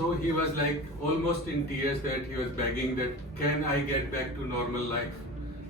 So he was like almost in tears that he was begging that can I get back to normal life?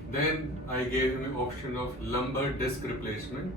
Then I gave him an option of lumbar disc replacement.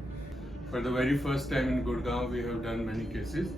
For the very first time in Gurgaon, we have done many cases.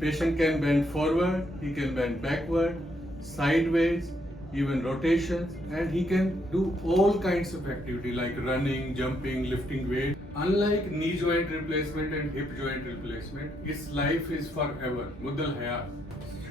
Patient can bend forward, he can bend backward, sideways, even rotations, and he can do all kinds of activity like running, jumping, lifting weight. Unlike knee joint replacement and hip joint replacement, his life is forever. Muddal hayat.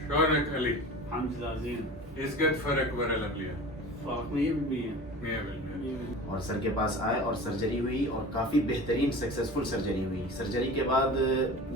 Shorak Ali. Hamdazin. Isgat farak varal abliya. फ़र्क नहीं भी है। और sir के पास आए और surgery हुई और काफ़ी बेहतरीन सक्सेसफुल सर्जरी हुई। सर्जरी के बाद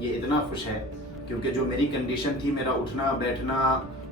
ये इतना खुश है क्योंकि जो मेरी कंडीशन थी, मेरा उठना बैठना,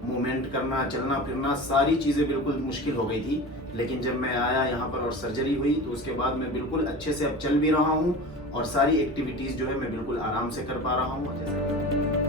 मूवमेंट करना, चलना फिरना, सारी चीज़ें बिल्कुल मुश्किल हो गई थी। लेकिन जब मैं आया यहाँ पर और सर्जरी हुई तो उसके बाद मैं बिल्कुल अच्छे से अब चल भी रहा हूँ और सारी एक्टिविटीज़ जो है मैं बिल्कुल आराम से कर पा रहा हूँ।